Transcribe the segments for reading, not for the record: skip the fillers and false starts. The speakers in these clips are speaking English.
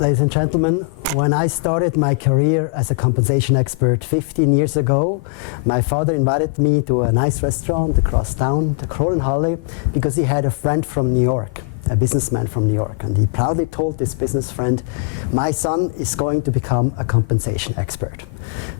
Ladies and gentlemen, when I started my career as a compensation expert 15 years ago, my father invited me to a nice restaurant across town, the Krolenhalle, because he had a friend from New York, a businessman from New York. And he proudly told this business friend, my son is going to become a compensation expert.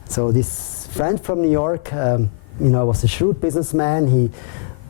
So this friend from New York was a shrewd businessman. He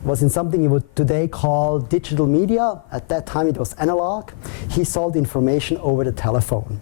was in something you would today call digital media. At that time it was analog. He sold information over the telephone.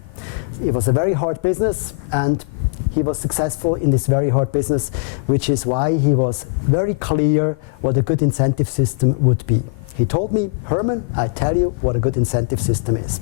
It was a very hard business, and he was successful in this very hard business, which is why he was very clear what a good incentive system would be. He told me, Hermann, I tell you what a good incentive system is.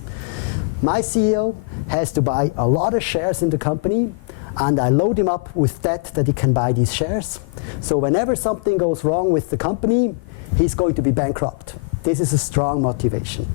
My CEO has to buy a lot of shares in the company, and I load him up with debt that he can buy these shares. So whenever something goes wrong with the company, he's going to be bankrupt. This is a strong motivation.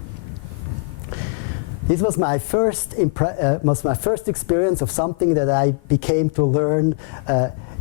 This was my first experience of something that I became to learn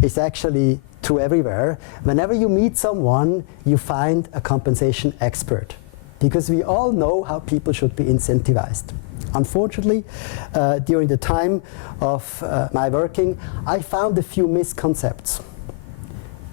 is actually true everywhere. Whenever you meet someone, you find a compensation expert, because we all know how people should be incentivized. Unfortunately, during the time of my working, I found a few misconceptions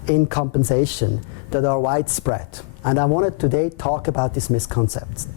in compensation that are widespread. And I wanted today talk about these misconceptions.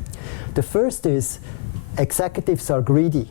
The first is executives are greedy.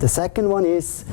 The second one is,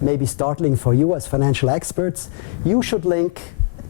maybe startling for you as financial experts, you should link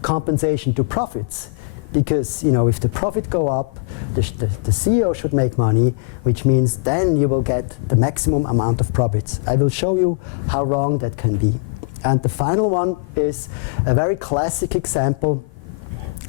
compensation to profits. Because if the profit go up, the CEO should make money, which means then you will get the maximum amount of profits. I will show you how wrong that can be. And the final one is a very classic example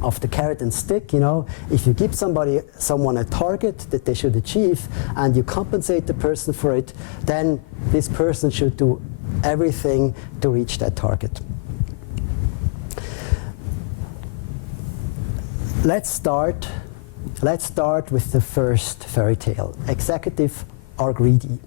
of the carrot and stick. If you give someone a target that they should achieve, and you compensate the person for it, then this person should do everything to reach that target. Let's start with the first fairy tale. Executives are greedy.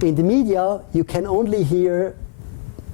In the media, you can only hear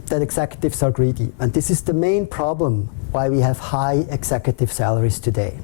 that executives are greedy. And this is the main problem why we have high executive salaries today.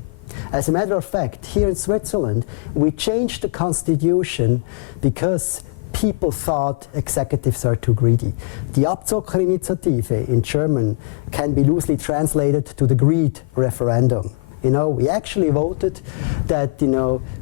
As a matter of fact, here in Switzerland, we changed the constitution because people thought executives are too greedy. Die Abzockerinitiative in German can be loosely translated to the greed referendum. We actually voted that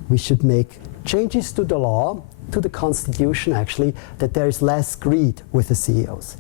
we should make changes to the law, to the constitution actually, that there is less greed with the CEOs.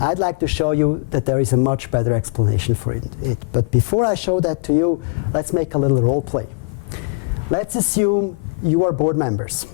I'd like to show you that there is a much better explanation for it. But before I show that to you, let's make a little role play. Let's assume you are board members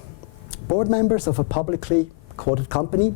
of a publicly quoted company,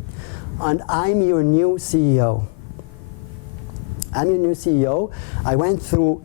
and I'm your new CEO. I went through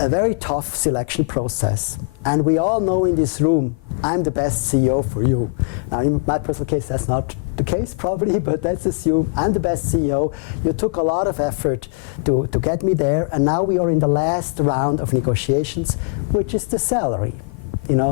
a very tough selection process, and we all know in this room I'm the best CEO for you. Now, in my personal case, that's not the case probably, but let's assume I'm the best CEO. You took a lot of effort to get me there, and now we are in the last round of negotiations, which is the salary.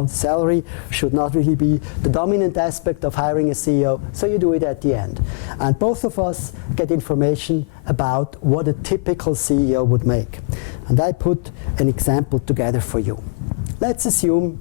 Salary should not really be the dominant aspect of hiring a CEO, so you do it at the end. And both of us get information about what a typical CEO would make. And I put an example together for you. Let's assume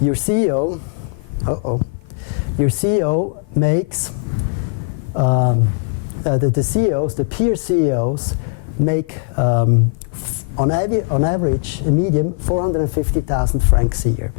your CEO makes, the peer CEOs make on average, a median, 450,000 francs a year.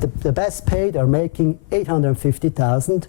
The best paid are making 850,000,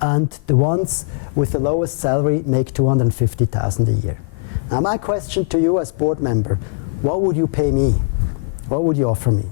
and the ones with the lowest salary make 250,000 a year. Now my question to you as board member, what would you pay me? What would you offer me?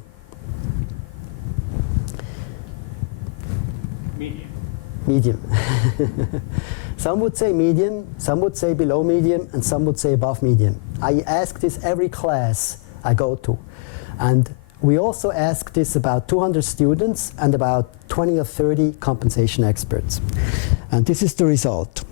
Medium. Some would say medium, some would say below medium, and some would say above medium. I ask this every class I go to. And we also ask this about 200 students and about 20 or 30 compensation experts. And this is the result.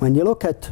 When you look at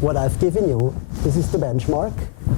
what I've given you, this is the benchmark,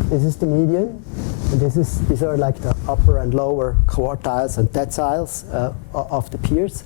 this is the median, and these are like the upper and lower quartiles and deciles of the peers.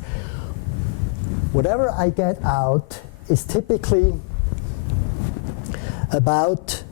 Whatever I get out is typically about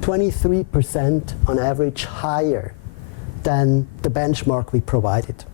23% on average higher than the benchmark we provided.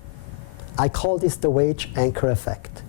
I call this the wage anchor effect.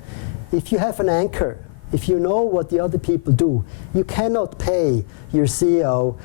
If you have an anchor, if you know what the other people do, you cannot pay your CEO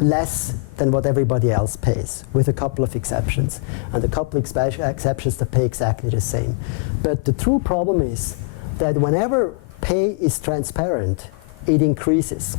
less than what everybody else pays, with a couple of exceptions. And a couple of exceptions that pay exactly the same. But the true problem is that whenever pay is transparent, it increases.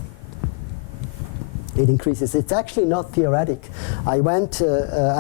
It increases. It's actually not theoretic. I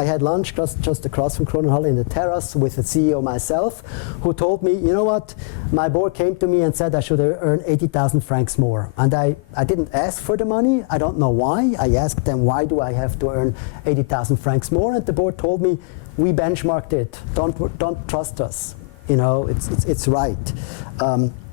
had lunch just across from Kronenhalle in the terrace with the CEO myself, who told me, you know what, my board came to me and said I should earn 80,000 francs more. And I didn't ask for the money. I don't know why. I asked them, why do I have to earn 80,000 francs more? And the board told me, we benchmarked it. Don't trust us. You know, it's right.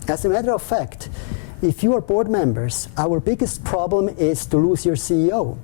As a matter of fact, if you are board members, our biggest problem is to lose your CEO.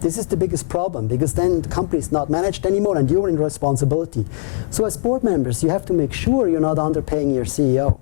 This is the biggest problem, because then the company is not managed anymore and you're in responsibility. So as board members, you have to make sure you're not underpaying your CEO.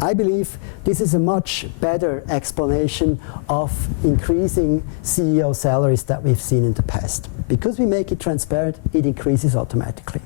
I believe this is a much better explanation of increasing CEO salaries that we've seen in the past. Because we make it transparent, it increases automatically.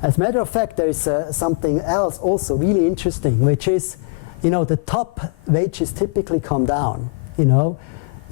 As a matter of fact, there is something else also really interesting, which is, you know, the top wages typically come down. You know,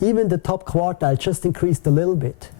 even the top quartile just increased a little bit.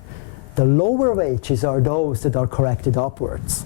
The lower wages are those that are corrected upwards.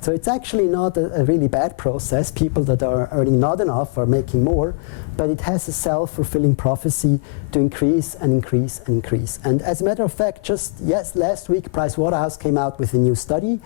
So it's actually not a really bad process. People that are earning not enough are making more, but it has a self-fulfilling prophecy to increase and increase and increase. And as a matter of fact, just last week, Pricewaterhouse came out with a new study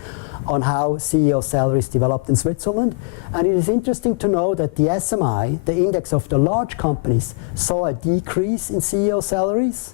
on how CEO salaries developed in Switzerland. And it is interesting to know that the SMI, the index of the large companies, saw a decrease in CEO salaries.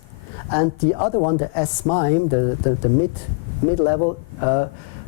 And the other one, the SMIME, the mid-level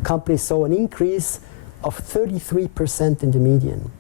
companies, saw an increase of 33% in the median.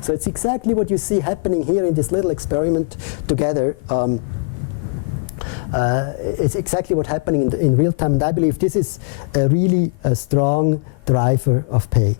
So it's exactly what you see happening here in this little experiment together. It's exactly what's happening in real time, and I believe this is really a strong driver of pay.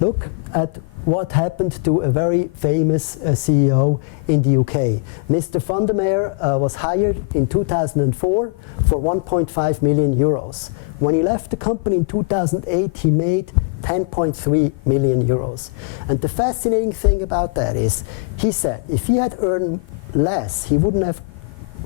Look at what happened to a very famous CEO in the UK. Mr. van der Meer was hired in 2004 for 1.5 million euros. When he left the company in 2008, he made 10.3 million euros. And the fascinating thing about that is, he said if he had earned less, he wouldn't have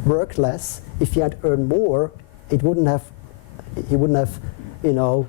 worked less. If he had earned more, he wouldn't have, you know,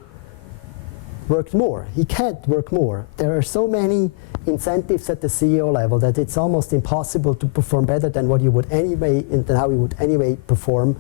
worked more. He can't work more. There are so many incentives at the CEO level that it's almost impossible to perform better than what you would anyway, than how you would anyway perform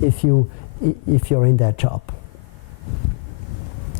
if you're in that job.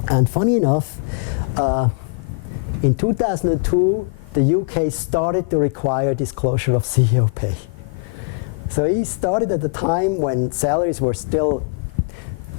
And funny enough, in 2002, the UK started to require disclosure of CEO pay. So he started at the time when salaries were still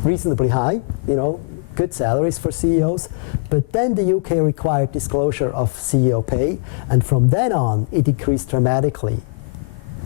reasonably high, you know, good salaries for CEOs, but then the UK required disclosure of CEO pay, and from then on it decreased dramatically.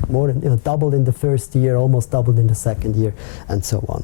More than, you know, doubled in the first year, almost doubled in the second year, and so on.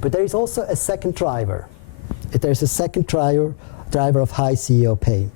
But there is also a second driver. There's a second driver of high CEO pay.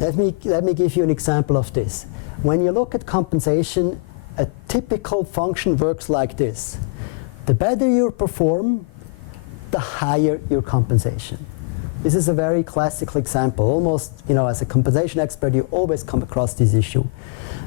Let me give you an example of this. When you look at compensation, a typical function works like this. The better you perform, the higher your compensation. This is a very classical example. Almost, you know, as a compensation expert, you always come across this issue.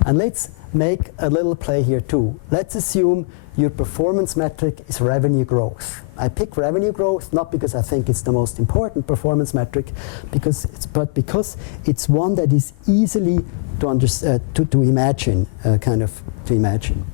And let's make a little play here too. Let's assume your performance metric is revenue growth. I pick revenue growth not because I think it's the most important performance metric, but because it's one that is easily to imagine, to imagine.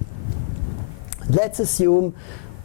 Let's assume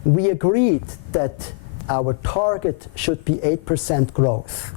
we agreed that our target should be 8% growth.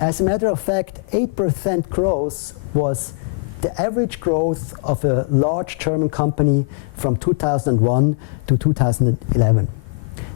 As a matter of fact, 8% growth was the average growth of a large German company from 2001 to 2011.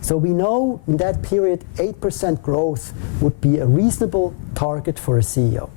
So we know in that period 8% growth would be a reasonable target for a CEO.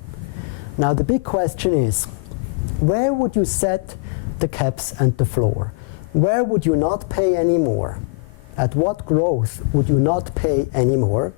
Now the big question is, where would you set the caps and the floor? Where would you not pay anymore? At what growth would you not pay anymore?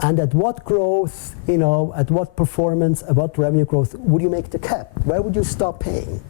And at what growth, you know, at what performance, at what revenue growth would you make the cap? Where would you stop paying?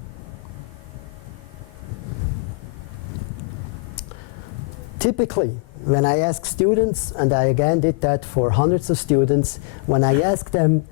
typically, when I ask students, and I again did that for hundreds of students, when I ask them,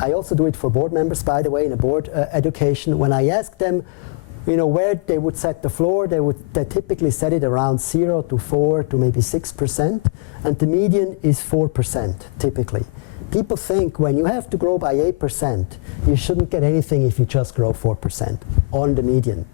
I also do it for board members, by the way, in a board education, when I ask them, you know, where they would set the floor, they typically set it around 0 to 4 to maybe 6%, and the median is 4% typically. People think when you have to grow by 8%, you shouldn't get anything if you just grow 4% on the median.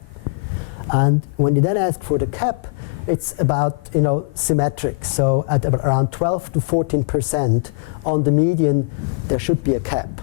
And when you then ask for the cap, it's about, you know, symmetric. So at around 12 to 14% on the median, there should be a cap.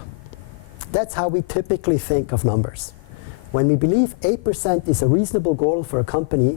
That's how we typically think of numbers. When we believe 8% is a reasonable goal for a company,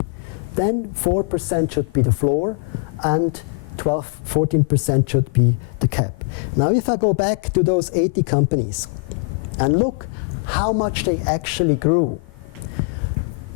then 4% should be the floor, and 12, 14% should be the cap. Now if I go back to those 80 companies and look how much they actually grew,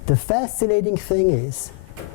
the fascinating thing is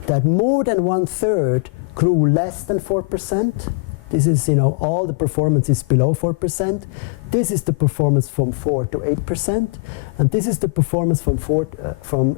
that more than 1/3 grew less than 4%. This is, you know, all the performance is below 4%. This is the performance from 4 to 8%, and this is the performance from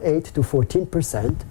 8 to 14%.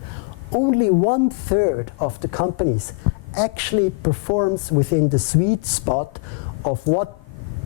Only 1/3 of the companies actually performs within the sweet spot of what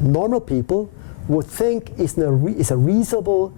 normal people would think is a reasonable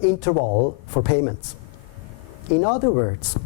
interval for payments. In other words,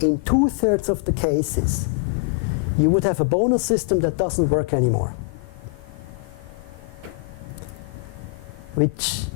in 2/3 of the cases, you would have a bonus system that doesn't work anymore, which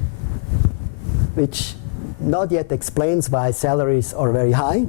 not yet explains why salaries are very high,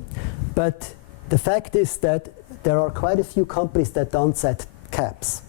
but the fact is that there are quite a few companies that don't set caps.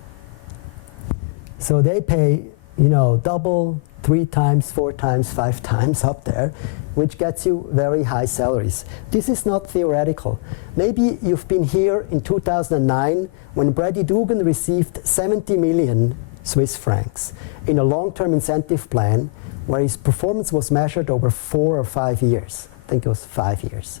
So they pay, you know, double, 3 times, 4 times, 5 times up there, which gets you very high salaries. This is not theoretical. Maybe you've been here in 2009 when Brady Dugan received 70 million Swiss francs in a long-term incentive plan where his performance was measured over 4 or 5 years. I think it was 5 years.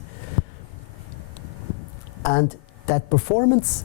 And that performance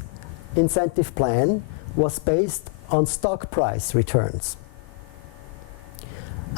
incentive plan was based on stock price returns.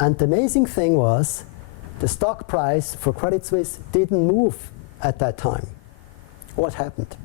And the amazing thing was the stock price for Credit Suisse didn't move at that time. What happened?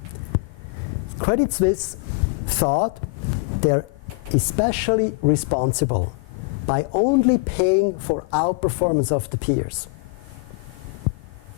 Credit Suisse thought they're especially responsible by only paying for outperformance of the peers.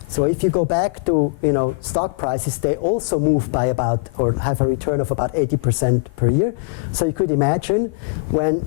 So if you go back to, you know, stock prices, they also move by about, or have a return of about 80% per year. So you could imagine when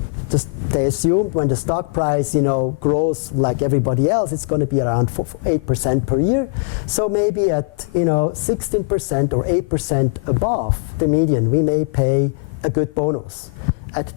they assumed when the stock price, you know, grows like everybody else, it's going to be around 8% per year. So maybe at, you know, 16% or 8% above the median, we may pay a good bonus. At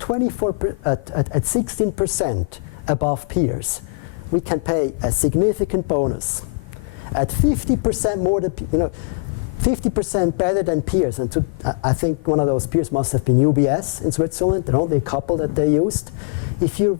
16% above peers, we can pay a significant bonus. At 50% more than, you know, 50% better than peers, and I think one of those peers must have been UBS in Switzerland. There are only a couple that they used. If you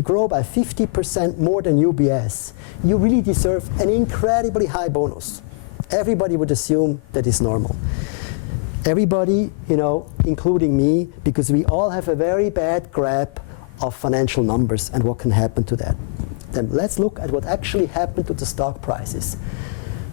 grow by 50% more than UBS, you really deserve an incredibly high bonus. Everybody would assume that is normal. Everybody, you know, including me, because we all have a very bad grasp of financial numbers and what can happen to that. Then let's look at what actually happened to the stock prices.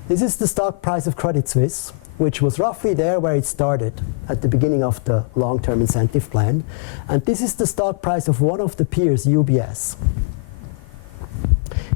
This is the stock price of Credit Suisse, which was roughly there where it started at the beginning of the long-term incentive plan. And this is the stock price of one of the peers, UBS.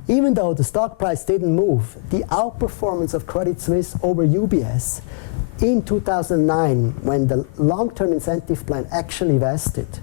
Even though the stock price didn't move, the outperformance of Credit Suisse over UBS in 2009, when the long-term incentive plan actually vested,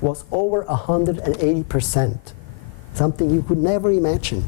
was over 180%. Something you could never imagine.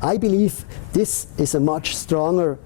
I believe this is a much stronger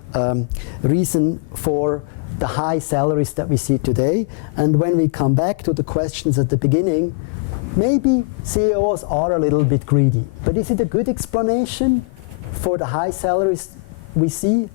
reason for the high salaries that we see today. And when we come back to the questions at the beginning, maybe CEOs are a little bit greedy. But is it a good explanation for the high salaries we see?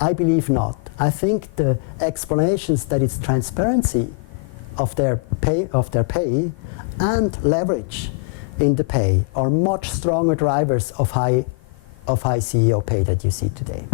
I believe not. I think the explanations that it's transparency of their pay and leverage in the pay are much stronger drivers of high CEO pay that you see today.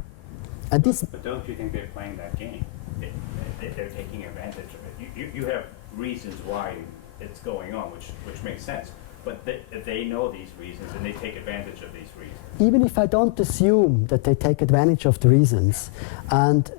And this. But don't you think they're playing that game? They're taking advantage of it. You have reasons why it's going on, which makes sense. But they know these reasons and they take advantage of these reasons. Even if I don't assume that they take advantage of the reasons, and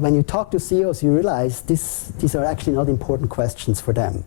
when you talk to CEOs, you realize these are actually not important questions for them.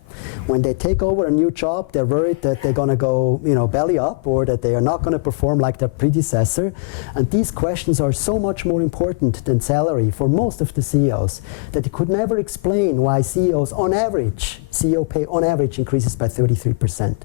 When they take over a new job, they're worried that they're going to go, belly up, or that they are not going to perform like their predecessor. And these questions are so much more important than salary for most of the CEOs that they could never explain why CEOs, on average, CEO pay on average increases by 33%.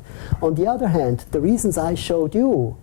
On the other hand, the reasons I showed you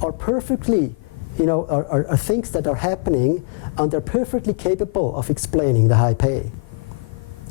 are perfectly, are things that are happening, and they're perfectly capable of explaining the high pay.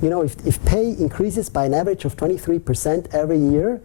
If pay increases by an average of 23% every year,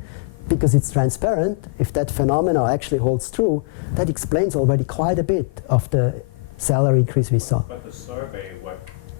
because it's transparent, if that phenomena actually holds true, that explains already quite a bit of the salary increase we saw. But the survey,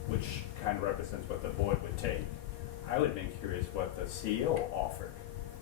which kind of represents what the board would take, I would have been curious what the CEO offered.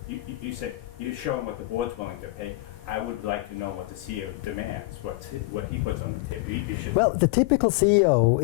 You said you're showing what the board's willing to pay. I would like to know what the CEO demands, what he puts on the table. Well, the typical CEO,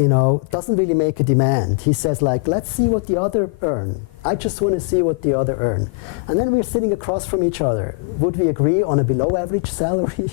doesn't really make a demand. He says, let's see what the other earn. I just want to see what the other earn. And then we're sitting across from each other. Would we agree on a below average salary?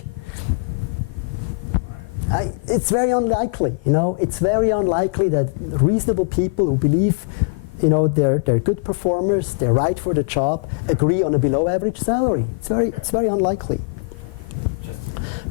It's very unlikely, It's very unlikely that reasonable people who believe they're good performers, they're right for the job, agree on a below average salary. It's very unlikely.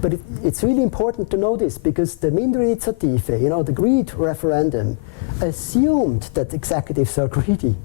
But it's really important to know this, because the Minderinitiative, the greed referendum, assumed that executives are greedy.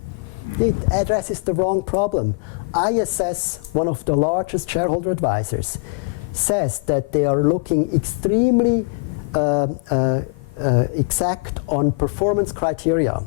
It addresses the wrong problem. ISS, one of the largest shareholder advisors, says that they are looking extremely exact on performance criteria.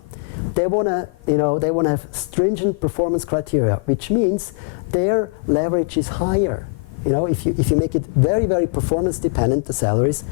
They want to have stringent performance criteria, which means their leverage is higher. If you make it very, very performance dependent, the salaries,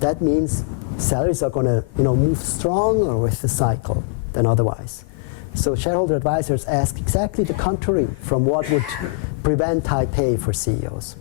that means salaries are going to move stronger with the cycle than otherwise. So shareholder advisors ask exactly the contrary from what would prevent high pay for CEOs.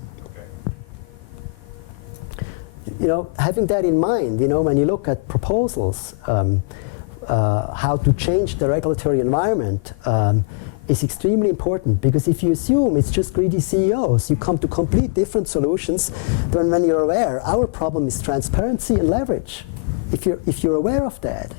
Having that in mind, when you look at proposals, how to change the regulatory environment is extremely important, because if you assume it's just greedy CEOs, you come to complete different solutions than when you're aware. Our problem is transparency and leverage. If you're aware of that,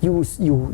you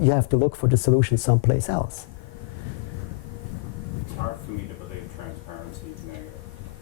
have to look for the solution someplace else. It's hard for me to believe transparency is negative.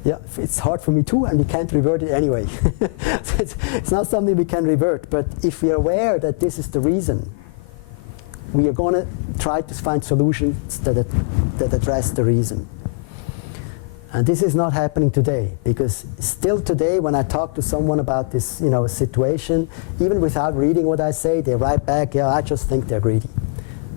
Yeah, it's hard for me too, and we can't revert it anyway. So it's not something we can revert, but if we are aware that this is the reason, we are going to try to find solutions that address the reason. And this is not happening today, because still today when I talk to someone about this situation, even without reading what I say, they write back, yeah, I just think they're greedy.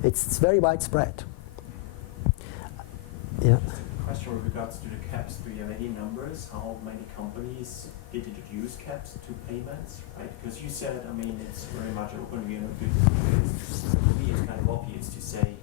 It's very widespread. Yeah. Question with regards to the caps. Do you have any numbers? How many companies did introduce caps to payments? Right? Because you said, it's very much open. We are not good. For me, it's kind of obvious to say,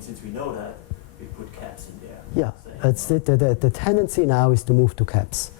since we know that, we put caps in there. Yeah, it's the tendency now is to move to caps.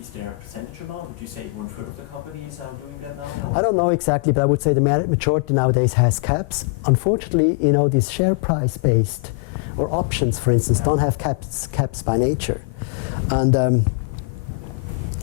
Is there a percentage amount? Would you say 1/3 of the companies are doing that now? I don't know exactly, but I would say the majority nowadays has caps. Unfortunately, these share price-based or options, for instance, don't have caps by nature. And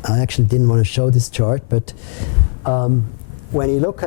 I actually didn't want to show this chart, but when you look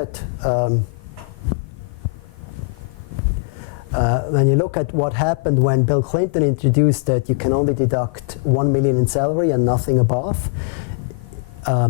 at what happened when Bill Clinton introduced that you can only deduct 1 million in salary and nothing above,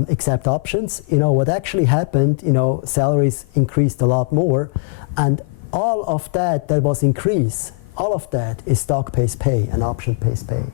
except options, what actually happened, salaries increased a lot more, and all of that was increase. All of that is stock-based pay and option-based pay.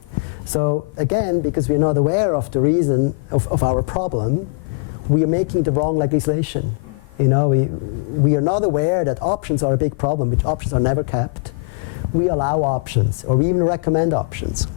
So again, because we're not aware of the reason of our problem, we are making the wrong legislation. We are not aware that options are a big problem, which options are never capped. We allow options, or we even recommend options.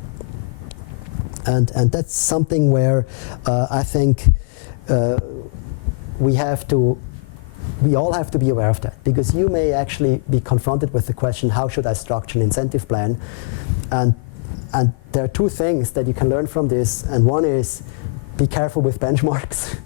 And that's something where I think we all have to be aware of that, because you may actually be confronted with the question, how should I structure an incentive plan? And there are two things that you can learn from this, and one is be careful with benchmarks.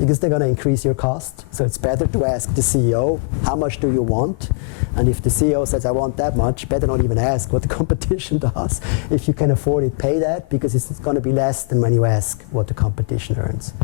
because they're going to increase your cost. So it's better to ask the CEO, how much do you want? And if the CEO says, I want that much, better not even ask what the competition does. If you can afford it, pay that, because it's going to be less than when you ask what the competition earns.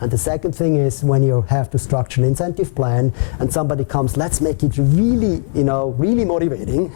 And the second thing is when you have to structure an incentive plan and somebody comes, let's make it really, really motivating.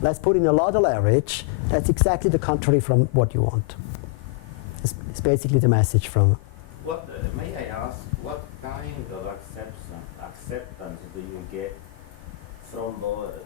Let's put in a lot of leverage. That's exactly the contrary from what you want. It's basically the message from. May I ask, what kind of acceptance do you get from boards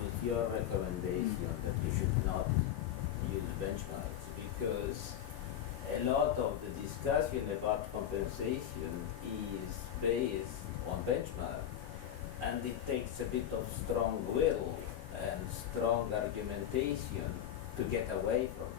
with your recommendation that you should not use benchmarks? Because a lot of the discussion about compensation is based on benchmark, and it takes a bit of strong will and strong argumentation to get away from it.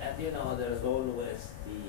And there's always the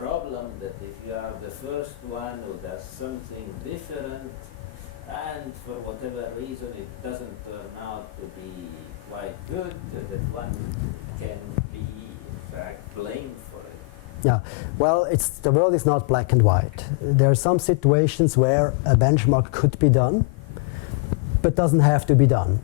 problem that if you are the first one who does something different, and for whatever reason it doesn't turn out to be quite good, that one can be in fact blamed for it. Yeah, well, the world is not black and white. There are some situations where a benchmark could be done, but doesn't have to be done.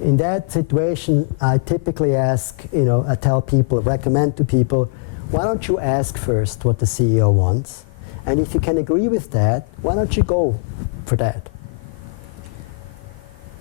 In that situation, I typically ask, I tell people, recommend to people, why don't you ask first what the CEO wants? And if you can agree with that, why don't you go for that?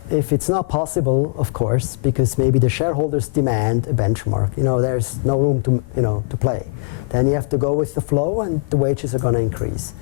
If it's not possible, of course, because maybe the shareholders demand a benchmark, there's no room to play. Then you have to go with the flow, and the wages are going to increase.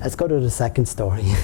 Let's go to the second story.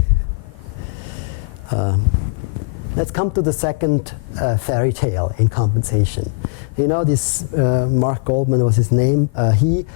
Let's come to the second fairy tale in compensation. This Mark Goldman was his name. He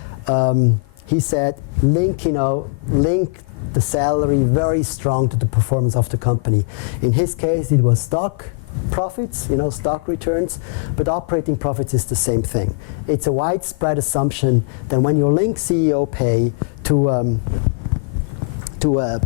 said, link the salary very strong to the performance of the company. In his case, it was stock profits, stock returns, but operating profits is the same thing. It's a widespread assumption that when you link CEO pay to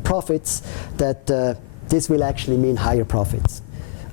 profits, that this will actually mean higher profits.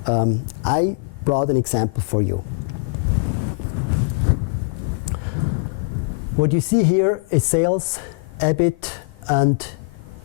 I brought an example for you. What you see here is sales, EBIT, and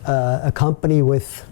a company with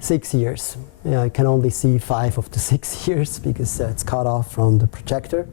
6 years. I can only see 5 of the 6 years because it's cut off from the projector.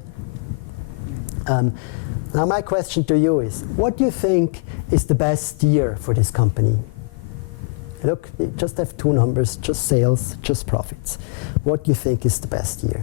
Now my question to you is, what do you think is the best year for this company? Look, you just have 2 numbers, just sales, just profits. What do you think is the best year?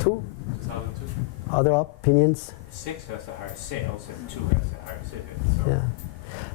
2? 2002. Other opinions? 6 has the higher sales and 2 has the higher EBIT. So. Yeah.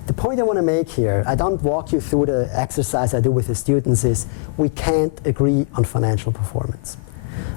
The point I want to make here, I don't walk you through the exercise I do with the students, is we can't agree on financial performance.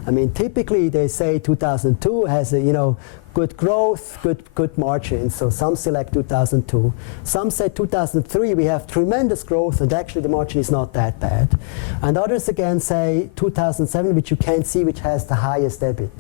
I mean, typically they say 2002 has a, good growth, good margins. So some select 2002. Some say 2003 we have tremendous growth and actually the margin is not that bad. And others again say 2007, which you can't see, which has the highest EBIT.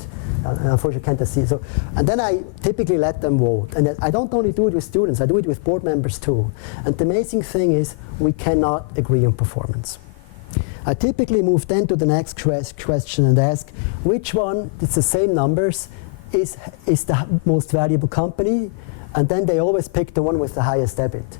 Unfortunately, you can't see. So, and then I typically let them vote. And I don't only do it with students, I do it with board members too. And the amazing thing is we cannot agree on performance. I typically move then to the next question and ask, which one, it's the same numbers, is the most valuable company? And then they always pick the one with the highest EBIT.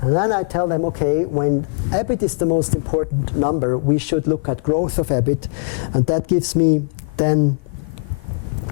And then I tell them, okay, when EBIT is the most important number, we should look at growth of EBIT. And that gives me then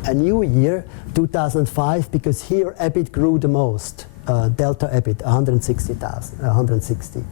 a new year, 2005, because here EBIT grew the most, delta EBIT, 160.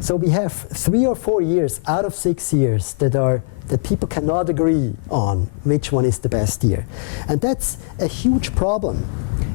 So we have 3 or 4 years out of 6 years that people cannot agree on which one is the best year. And that's a huge problem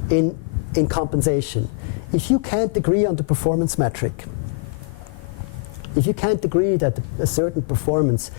in compensation. If you can't agree on the performance metric, if you can't agree that a certain performance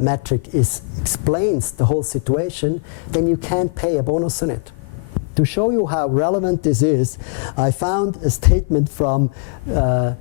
metric explains the whole situation, then you can't pay a bonus on it. To show you how relevant this is, I found a statement from Duke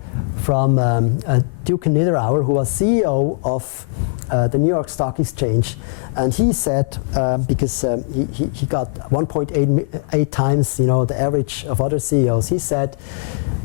Niederauer, who was CEO of the New York Stock Exchange, and he said, because he got 1.8 times the average of other CEOs, he said,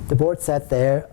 the board said there,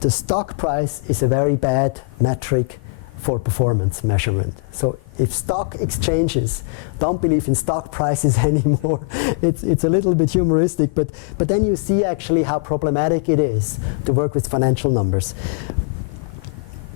the stock price is a very bad metric for performance measurement. So if stock exchanges don't believe in stock prices anymore, it's a little bit humoristic, but then you see actually how problematic it is to work with financial numbers.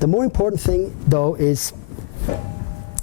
The more important thing, though, is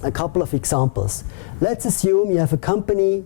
a couple of examples. Let's assume you have a company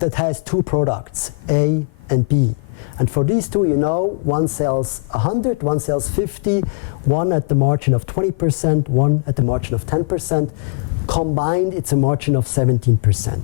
that has two products, A and B. And for these two, you know, one sells 100, one sells 50, one at the margin of 20%, one at the margin of 10%. Combined, it's a margin of 17%.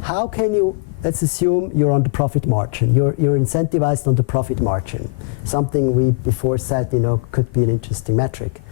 How can you, let's assume you're on the profit margin. You're incentivized on the profit margin. Something we before said, you know, could be an interesting metric.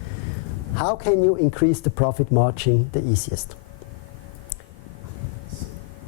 How can you increase the profit margin the easiest?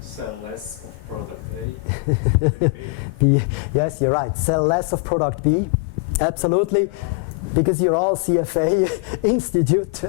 Sell less of product A. B. Yes, you're right. Sell less of product B. Absolutely. Because you're all CFA Institute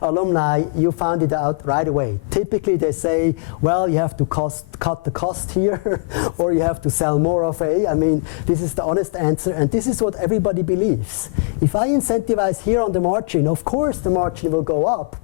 alumni, you found it out right away. Typically they say, well, you have to cut the cost here, or you have to sell more of A. I mean, this is the honest answer, and this is what everybody believes. If I incentivize here on the margin, of course the margin will go up,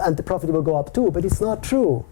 and the profit will go up too, but it's not true.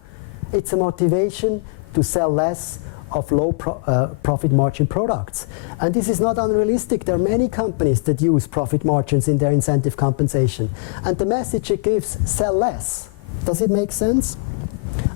It's a motivation to sell less of low profit margin products. And this is not unrealistic. There are many companies that use profit margins in their incentive compensation. And the message it gives, sell less. Does it make sense?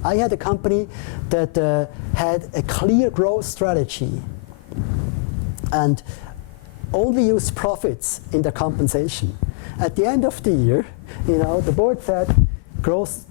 I had a company that had a clear growth strategy and only used profits in their compensation. At the end of the year, you know, the board said growth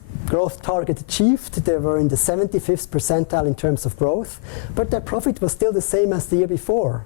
target achieved. They were in the 75th percentile in terms of growth, but their profit was still the same as the year before.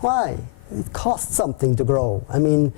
Why? It costs something to grow. I mean,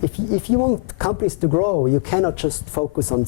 if you want companies to grow, you cannot just focus on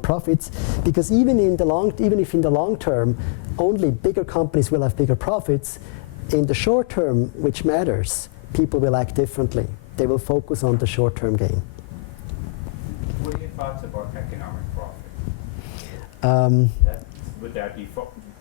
profits, because even if in the long term only bigger companies will have bigger profits, in the short term, which matters, people will act differently. They will focus on the short-term gain. What are your thoughts about economic profit? Would that be,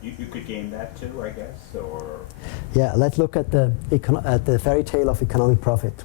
you could gain that too, I guess, or? Yeah, let's look at the fairy tale of economic profit.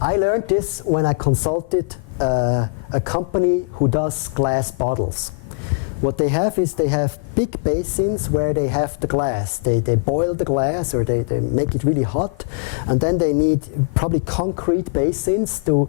I learned this when I consulted a company who does glass bottles. What they have is they have big basins where they have the glass. They boil the glass, or they make it really hot, and then they need probably concrete basins to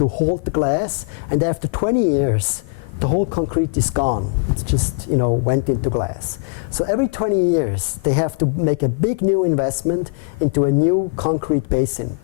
hold the glass, and after 20 years the whole concrete is gone. It's just, you know, went into glass. So every 20 years they have to make a big new investment into a new concrete basin.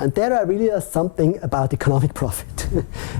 And there I realized something about economic profit.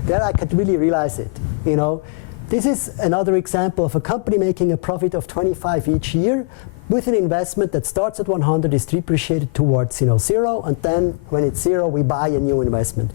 There I could really realize it. You know, this is another example of a company making a profit of 25 each year with an investment that starts at 100, is depreciated towards, you know, 0, and then when it's 0 we buy a new investment.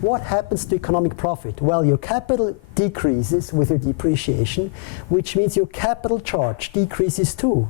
What happens to economic profit? Well, your capital decreases with your depreciation, which means your capital charge decreases too.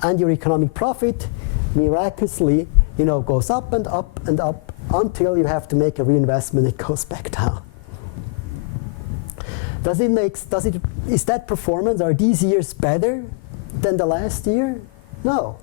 And your economic profit miraculously, you know, goes up and up and up until you have to make a reinvestment, it goes back down. Is that performance, are these years better than the last year? No.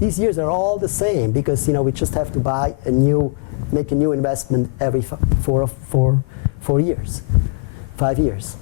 These years are all the same, because, you know, we just have to make a new investment every 4 years, 5 years.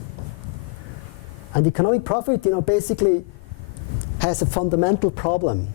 And economic profit, you know, basically has a fundamental problem.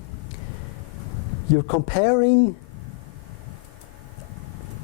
You're comparing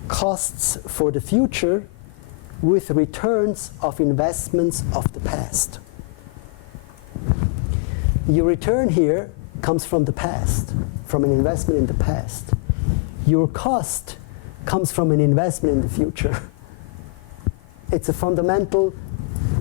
costs for the future with returns of investments of the past. Your return here comes from the past, from an investment in the past. Your cost comes from an investment in the future. It's a fundamental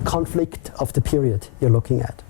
conflict of the period you're looking at.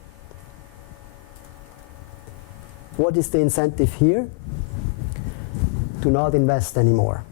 What is the incentive here? Do not invest anymore.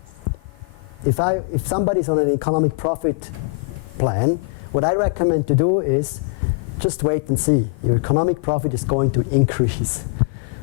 If somebody's on an economic profit plan, what I recommend to do is just wait and see. Your economic profit is going to increase.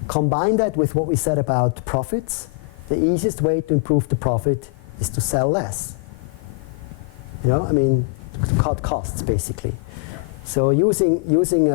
Combine that with what we said about profits. The easiest way to improve the profit is to sell less. You know, I mean, to cut costs basically. So using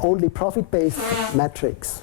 only profit-based metrics,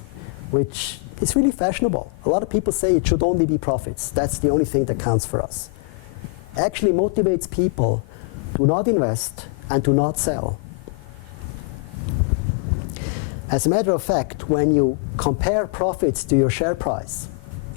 which is really fashionable. A lot of people say it should only be profits. That's the only thing that counts for us. actually motivates people to not invest and to not sell. As a matter of fact, when you compare profits to your share price,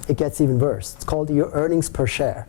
it gets even worse. It's called your earnings per share.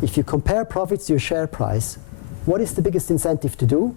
If you compare profits to your share price, what is the biggest incentive to do?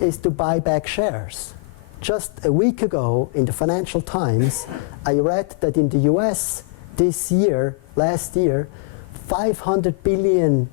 Is to buy back shares. Just a week ago in the Financial Times, I read that in the US last year, $500 billion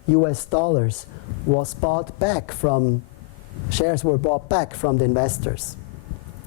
was bought back from, shares were bought back from the investors.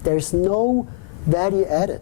There's no value added.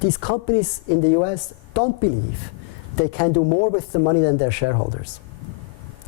These companies in the US don't believe they can do more with the money than their shareholders.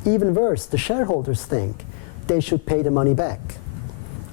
Even worse, the shareholders think they should pay the money back.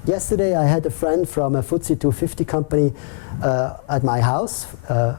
Yesterday I had a friend from a FTSE 250 company at my house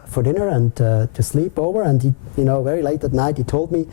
for dinner and to sleep over, and he, very late at night he told me,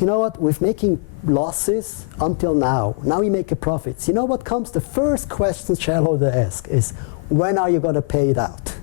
you know what, we're making losses until now. Now we make a profit. You know what comes? The first question shareholders ask is, when are you going to pay it out?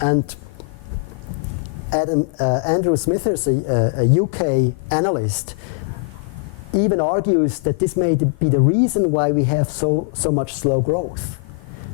And Andrew Smithers, a UK analyst, even argues that this may be the reason why we have so much slow growth,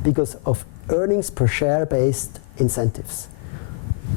because of earnings per share based incentives,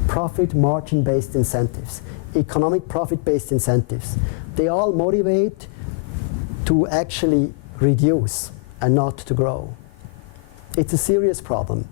profit margin based incentives, economic profit based incentives. They all motivate to actually reduce and not to grow. It's a serious problem.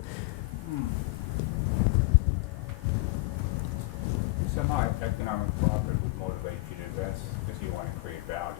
Somehow economic profit would motivate you to invest because you want to create value.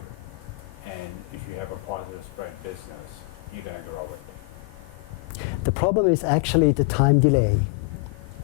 And if you have a positive spread business, you're going to grow with it. The problem is actually the time delay.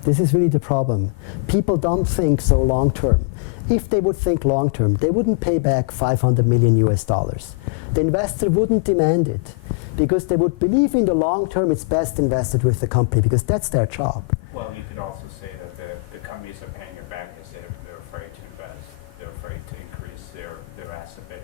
This is really the problem. People don't think so long term. If they would think long term, they wouldn't pay back $500 million. The investor wouldn't demand it because they would believe in the long term it's best invested with the company because that's their job. Well, you could also say that the companies are paying it back because they're afraid to invest. They're afraid to increase their asset base.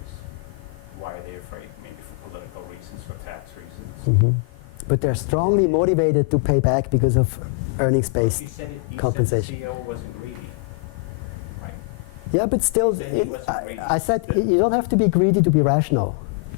Why are they afraid? Maybe for political reasons, for tax reasons. Mm-hmm. But they're strongly motivated to pay back because of earnings-based compensation. You said the CEO wasn't greedy, right? Yeah, but still, I said you don't have to be greedy to be rational.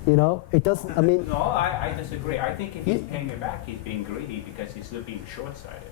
It doesn't, I mean... No, I disagree. I think if he's paying it back, he's being greedy because he's being short-sighted.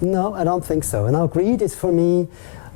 No, I don't think so. Now, greed is for me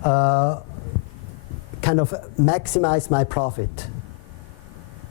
kind of maximize my profit.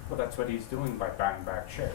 Well, that's what he's doing by buying back shares.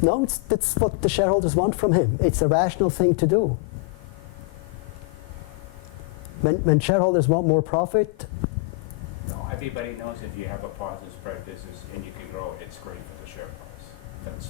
No, that's what the shareholders want from him. It's a rational thing to do. When shareholders want more profit... No, everybody knows if you have a positive spread business and you can grow, it's great for the share price. That's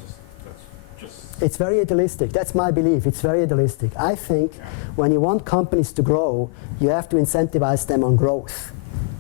just... It's very idealistic. That's my belief. It's very idealistic. I think when you want companies to grow, you have to incentivize them on growth.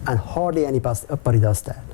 And hardly anybody does that.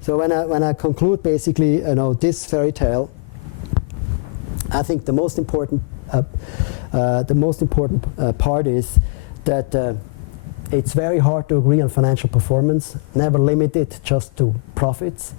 So when I conclude basically, this fairy tale, I think the most important part is that it's very hard to agree on financial performance. Never limit it just to profits,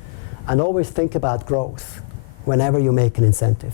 and always think about growth whenever you make an incentive,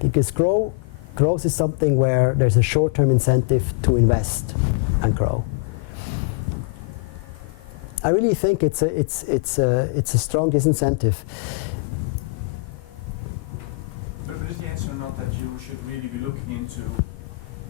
because growth is something where there's a short-term incentive to invest and grow. I really think it's a strong disincentive. But is the answer not that you should really be looking into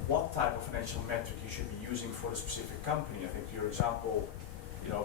what type of financial metric you should be using for the specific company? I think your example,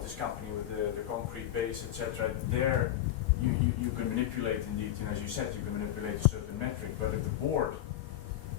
this company with the concrete base, etc. There, you can manipulate indeed, and as you said, you can manipulate a certain metric. But if the board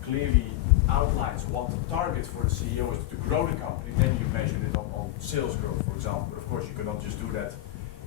clearly outlines what the target for the CEO is to grow the company, then you measure it on sales growth, for example. But of course, you cannot just do that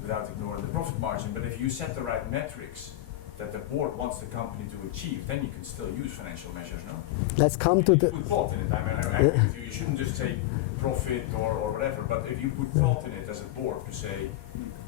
without ignoring the profit margin. But if you set the right metrics that the board wants the company to achieve, then you can still use financial measures, no? Let's come to the... You put thought in it. I agree with you. You shouldn't just say profit or whatever, but if you put thought in it as a board to say,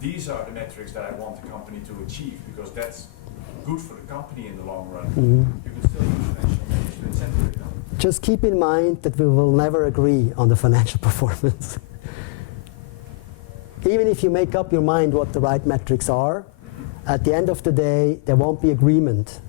these are the metrics that I want the company to achieve, because that's good for the company in the long run, you can still use financial measures to incentivate them. Just keep in mind that we will never agree on the financial performance. Even if you make up your mind what the right metrics are, at the end of the day, there won't be agreement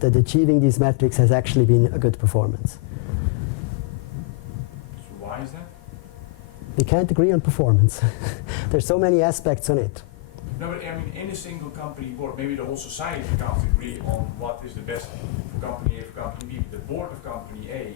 that achieving these metrics has actually been a good performance. So why is that? We can't agree on performance. There's so many aspects on it. No, but I mean, in a single company board, maybe the whole society can't agree on what is the best for company A, for company B. The board of company A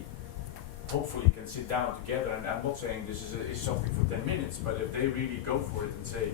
hopefully can sit down together, and I'm not saying this is something for 10 minutes, but if they really go for it and say,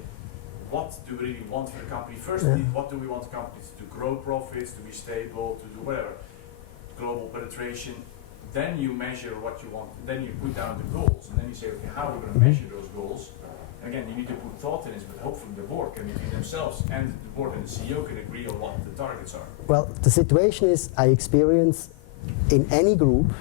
what do we really want for the company? First, what do we want the company to do? Grow profits, to be stable, to do whatever, global penetration. Then you measure what you want, then you put down the goals, and then you say, okay, how are we going to measure those goals? And again, you need to put thought in this, but hopefully the board can between themselves and the board and the CEO can agree on what the targets are. Well, the situation is I experience in any group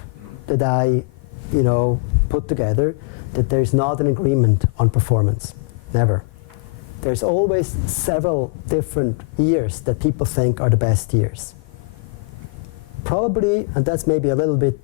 that I, put together, that there's not an agreement on performance. Never. There's always several different years that people think are the best years. Probably, and that's maybe a little bit,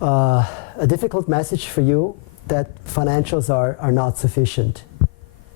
a difficult message for you, that financials are not sufficient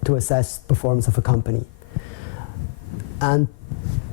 to assess performance of a company. And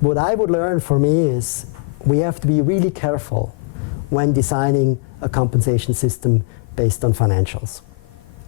what I would learn for me is we have to be really careful when designing a compensation system based on financials.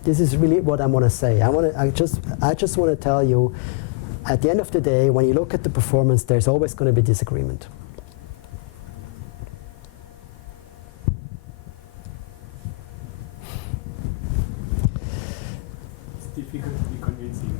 This is really what I want to say. I just want to tell you, at the end of the day, when you look at the performance, there's always going to be disagreement. It's difficult to be convincing.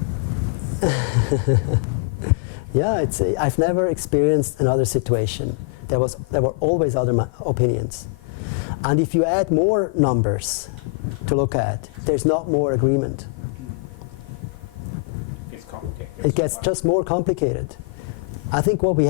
Yeah, I've never experienced another situation. There were always other opinions. And if you add more numbers to look at, there's not more agreement. It's complicated. It gets just more complicated. I think what we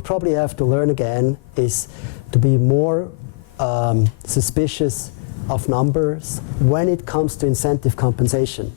probably have to learn again is to be more suspicious of numbers when it comes to incentive compensation.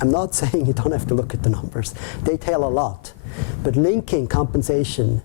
I'm not saying you don't have to look at the numbers. They tell a lot. But linking compensation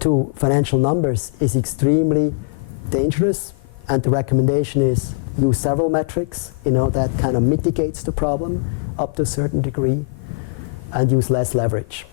to financial numbers is extremely dangerous, and the recommendation is use several metrics. That kind of mitigates the problem up to a certain degree, and use less leverage.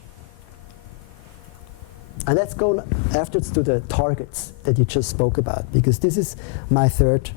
And let's go afterwards to the targets that you just spoke about, because this is my third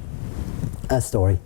story.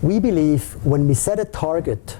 We believe when we set a target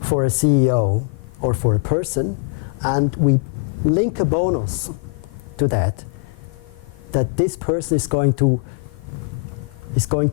for a CEO or for a person, and we link a bonus to that this person is going to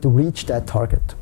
reach that target.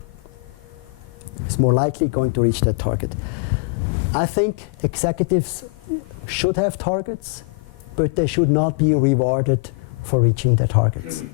Is more likely going to reach that target. I think executives should have targets, but they should not be rewarded for reaching their targets.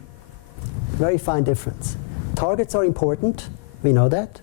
Very fine difference. Targets are important, we know that,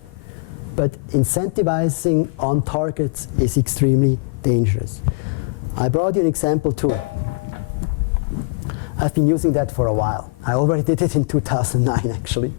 but incentivizing on targets is extremely dangerous. I brought you an example too. I've been using that for a while. I already did it in 2009 actually.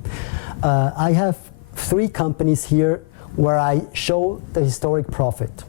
I have 3 companies here where I show the historic profit.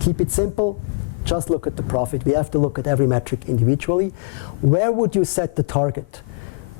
Keep it simple, just look at the profit. We have to look at every metric individually. Where would you set the target?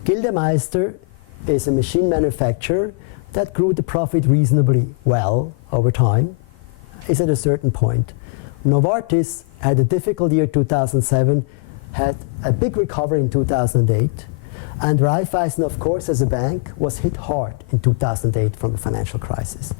Gildemeister is a machine manufacturer that grew the profit reasonably well over time, is at a certain point. Novartis had a difficult year 2007, had a big recovery in 2008, and Raiffeisen, of course, as a bank, was hit hard in 2008 from the financial crisis.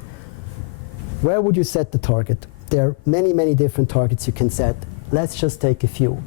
Where would you set the target? There are many, many different targets you can set. Let's just take a few.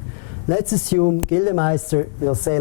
Let's assume Gildemeister will say,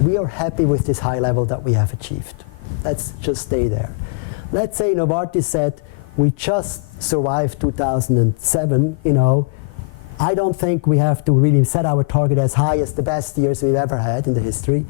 we are happy with this high level that we have achieved. Let's just stay there. Let's say Novartis said, we just survived 2007, I don't think we have to really set our target as high as the best years we've ever had in the history.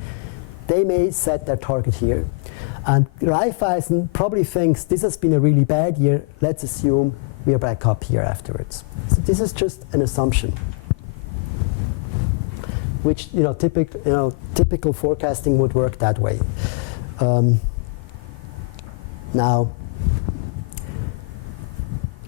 They may set their target here. And Raiffeisen probably thinks this has been a really bad year. Let's assume we are back up here afterwards. So this is just an assumption, which typical forecasting would work that way. Now,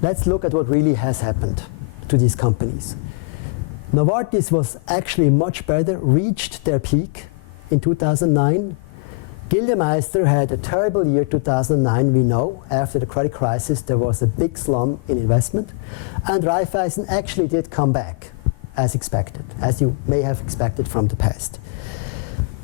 let's look at what really has happened to these companies. Novartis was actually much better, reached their peak in 2009. Gildemeister had a terrible year 2009, we know. After the credit crisis, there was a big slump in investment. And Raiffeisen actually did come back, as expected, as you may have expected from the past.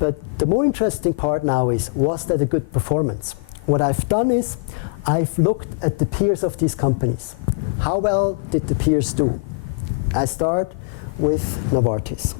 But the more interesting part now is, was that a good performance? What I've done is, I've looked at the peers of these companies. How well did the peers do? I start with Novartis.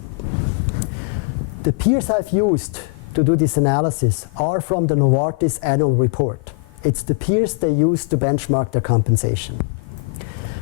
The peers I've used to do this analysis are from the Novartis annual report. It's the peers they use to benchmark their compensation.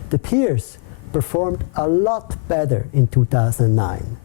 The peers performed a lot better in 2009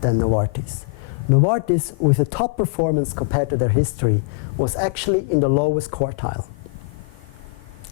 than Novartis. Novartis, with a top performance compared to their history, was actually in the lowest quartile.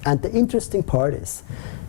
And the interesting part is,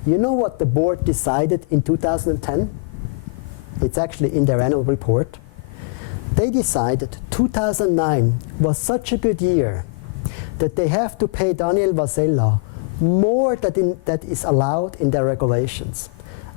you know what the board decided in 2010? It's actually in their annual report. They decided 2009 was such a good year that they have to pay Daniel Vasella more that is allowed in their regulations.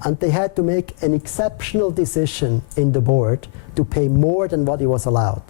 And they had to make an exceptional decision in the board to pay more than what he was allowed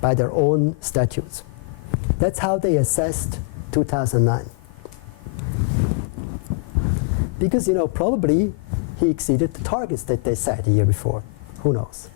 by their own statutes. That's how they assessed 2009. Because, you know, probably he exceeded the targets that they set the year before. Who knows?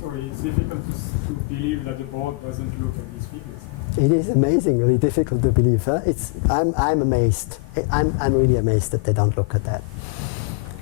Sorry, it's difficult to believe that the board doesn't look at these figures. It is amazingly difficult to believe. Huh? I'm amazed. I'm really amazed that they don't look at that.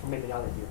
Maybe the other here.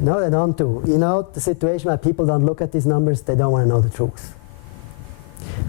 No, they don't do. You know, the situation where people don't look at these numbers, they don't want to know the truth.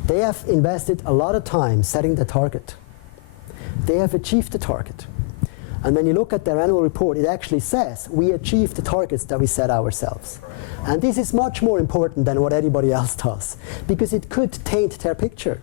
They have invested a lot of time setting the target. They have achieved the target. And when you look at their annual report, it actually says we achieved the targets that we set ourselves. And this is much more important than what anybody else does, because it could taint their picture.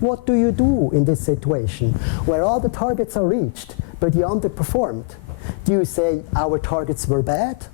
What do you do in this situation where all the targets are reached, but you underperformed? Do you say our targets were bad?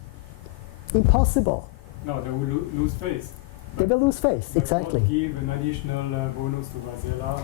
Impossible. No, they will lose face. They will lose face, But exactly. not give an additional bonus to Vasella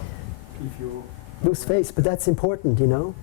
if you Lose face, but that's important, you know.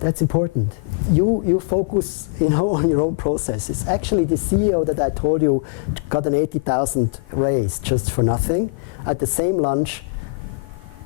That's important. You focus, you know, on your own processes. Actually, the CEO that I told you got an 80,000 raise just for nothing. At the same lunch,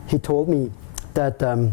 he told me that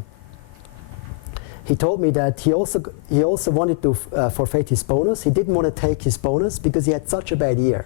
he also wanted to forfeit his bonus. He didn't want to take his bonus because he had such a bad year.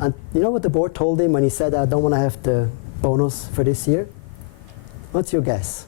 And you know what the board told him when he said, "I don't want to have the bonus for this year"? What's your guess?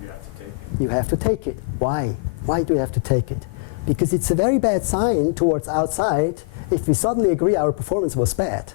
You have to take it. You have to take it. Why? Why do you have to take it? Because it's a very bad sign towards outside if we suddenly agree our performance was bad.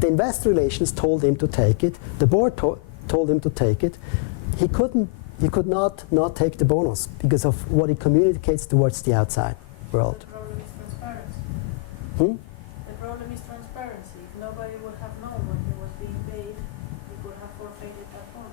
The investor relations told him to take it. The board told him to take it. He could not take the bonus because of what he communicates towards the outside world. The problem is transparency. Hmm? The problem is transparency. If nobody would have known what he was being paid, he could have forfeited that bonus.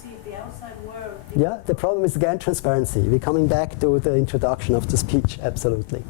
See, if the outside world... Yeah, the problem is again transparency. We're coming back to the introduction of the speech, absolutely.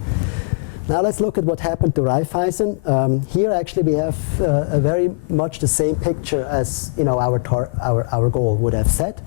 Now let's look at what happened to Raiffeisen. Here actually we have a very much the same picture as, you know, our goal would have set.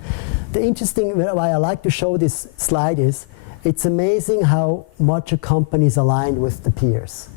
The interesting why I like to show this slide is it's amazing how much a company is aligned with the peers.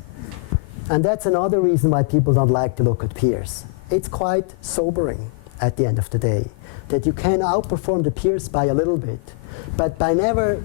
And that's another reason why people don't like to look at peers. It's quite sobering at the end of the day that you can outperform the peers by a little bit, but by never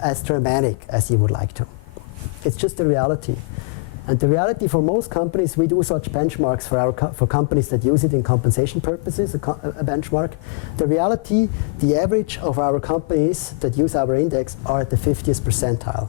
as dramatic as you would like to. It's just the reality. And the reality for most companies, we do such benchmarks for companies that use it in compensation purposes, a benchmark. The reality, the average of our companies that use our index are at the 50th percentile.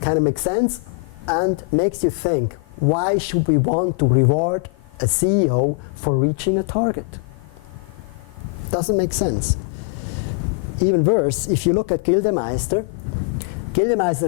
Kind of makes sense and makes you think, why should we want to reward a CEO for reaching a target? Doesn't make sense. Even worse, if you look at Gildemeister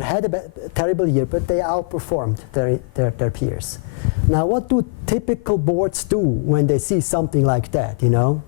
had a terrible year, but they outperformed their peers. Now, what do typical boards do when they see something like that, you know?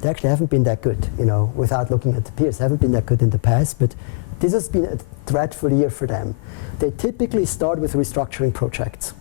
They actually haven't been that good, you know, without looking at the peers. Haven't been that good in the past, but this has been a dreadful year for them. They typically start with restructuring projects.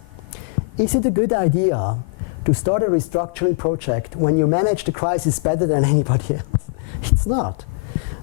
Is it a good idea to start a restructuring project when you manage the crisis better than anybody else? It's not.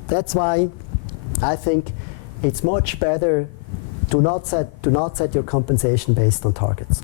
That's why I think it's much better to not set your compensation based on targets.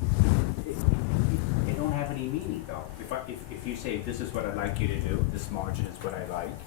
They don't have any meaning though. If you say this is what I'd like you to do, this margin is what I like,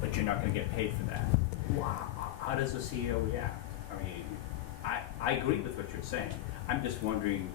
but you're not going to get paid for that. how does the CEO react? I mean, I agree with what you're saying. I'm just wondering,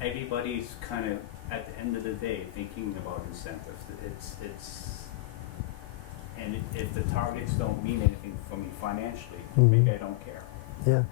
everybody's kind of, at the end of the day, thinking about incentives. And if the targets don't mean anything for me financially, maybe I don't care. Yeah.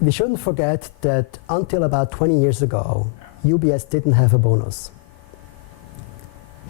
We shouldn't forget that until about 20 years ago, UBS didn't have a bonus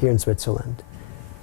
here in Switzerland.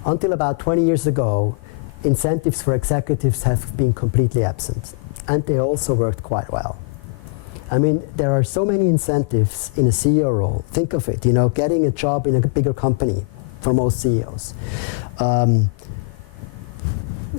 Until about 20 years ago, incentives for executives have been completely absent, and they also worked quite well. I mean, there are so many incentives in a CEO role. Think of it, getting a job in a bigger company for most CEOs.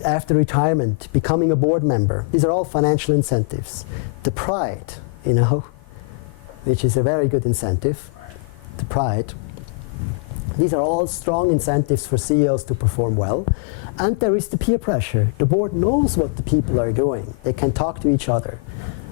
After retirement, becoming a board member. These are all financial incentives. The pride, which is a very good incentive. The pride. These are all strong incentives for CEOs to perform well. And there is the peer pressure. The board knows what the people are doing. They can talk to each other.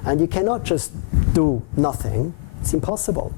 And you cannot just do nothing. It's impossible.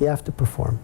You have to perform.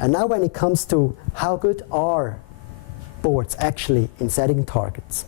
And now when it comes to how good are boards actually in setting targets,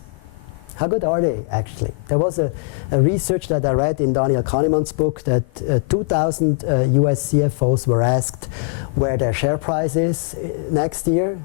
how good are they actually? There was a research that I read in Daniel Kahneman's book that 2,000 US CFOs were asked where their share price is next year,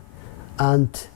and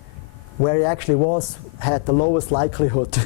where it actually was had the lowest likelihood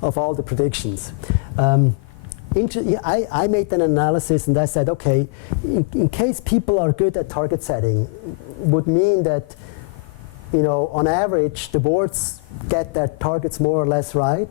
of all the predictions. I made an analysis and I said, okay, in case people are good at target setting, would mean that, on average, the boards get their targets more or less right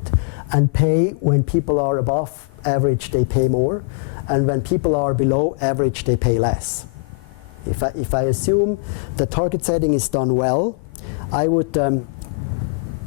and pay when people are above average, they pay more, and when people are below average, they pay less. If I assume the target setting is done well, I would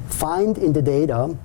find in the data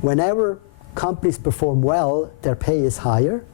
whenever companies perform well, their pay is higher.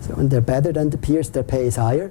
So when they're better than the peers, their pay is higher.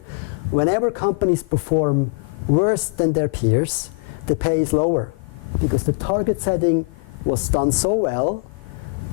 Whenever companies perform worse than their peers, the pay is lower, because the target setting was done so well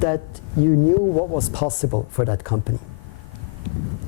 that you knew what was possible for that company.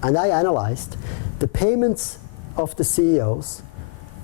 And I analyzed the payments of the CEOs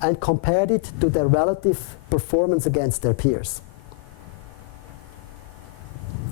and compared it to their relative performance against their peers.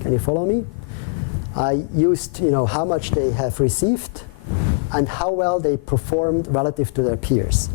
Can you follow me? I used, how much they have received and how well they performed relative to their peers.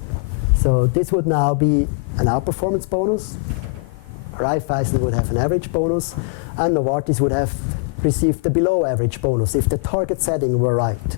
So this would now be an outperformance bonus. Raiffeisen would have an average bonus, and Novartis would have received the below average bonus if the target setting were right.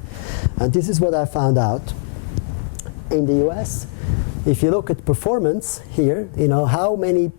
And this is what I found out. In the US, if you look at performance here, how many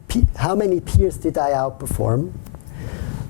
peers did I outperform?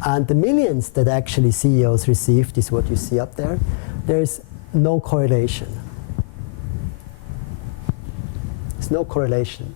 And the millions that actually CEOs received is what you see up there. There's no correlation. There's no correlation.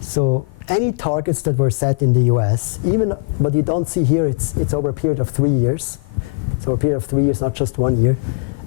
So any targets that were set in the US, even what you don't see here, it's over a period of 3 years. It's over a period of 3 years, not just 1 year.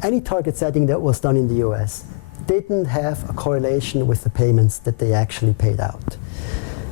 Any target setting that was done in the US didn't have a correlation with the payments that they actually paid out.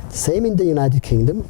Same in the United Kingdom.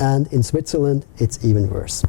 And in Switzerland, it's even worse.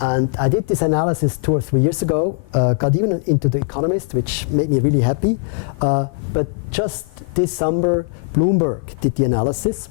And I did this analysis 2 or 3 years ago, got even into The Economist, which made me really happy. But just this summer, Bloomberg did the analysis.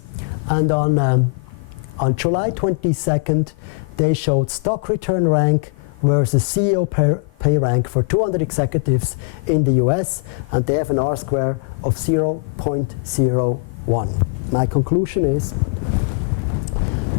And on July 22nd, they showed stock return rank versus CEO pay rank for 200 executives in the US, and they have an R-square of 0.01. My conclusion is,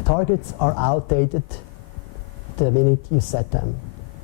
targets are outdated the minute you set them.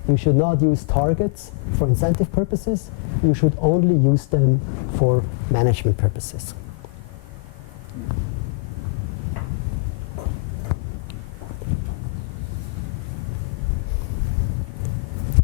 You should not use targets for incentive purposes. You should only use them for management purposes.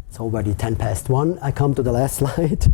It's already 1:10. I come to the last slide.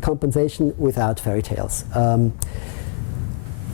Compensation without fairy tales.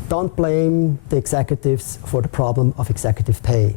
Don't blame the executives for the problem of executive pay.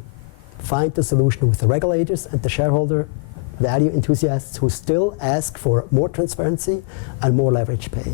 Find the solution with the regulators and the shareholder value enthusiasts who still ask for more transparency and more leverage pay.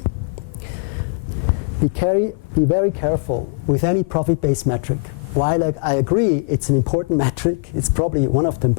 Be very careful with any profit-based metric. While I agree it's an important metric, it's probably one of the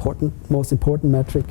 most important metric,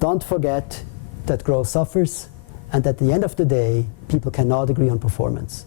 don't forget that growth suffers, and at the end of the day, people cannot agree on performance.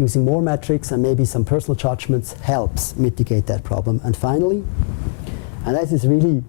using more metrics and maybe some personal judgments helps mitigate that problem. And finally, and this is really,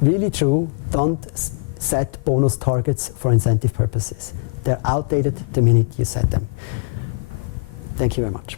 really true, don't set bonus targets for incentive purposes. They're outdated the minute you set them. Thank you very much.